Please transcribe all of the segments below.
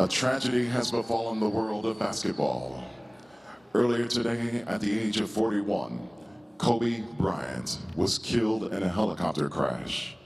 A tragedy has befallen the world of basketball. Earlier today, at the age of 41, Kobe Bryant was killed in a helicopter crash.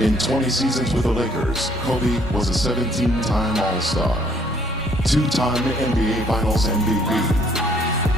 In 20 seasons with the Lakers, Kobe was a 17-time All-Star, 2-time NBA Finals MVP,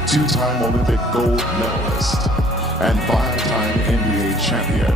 2-time Olympic gold medalist, and 5-time NBA champion.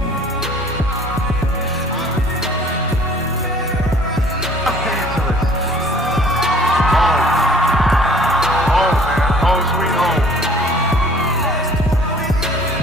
Sweet home.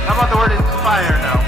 How about the word inspire now?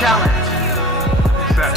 Challenge. Set.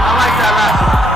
I like that last one.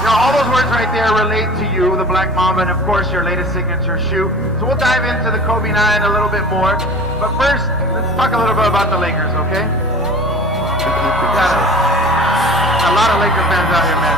You know, all those words right there relate to you, the Black Mamba, and of course your latest signature shoe. So we'll dive into the Kobe 9 a little bit more. But first, let's talk a little bit about the Lakers, okay? Got a lot of Laker fans out here, man.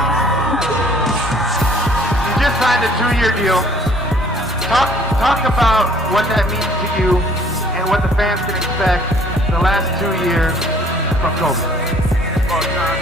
You just signed a 2-year deal. Talk about what that means to you and what the fans can expect the last 2 years from Kobe. Well, John,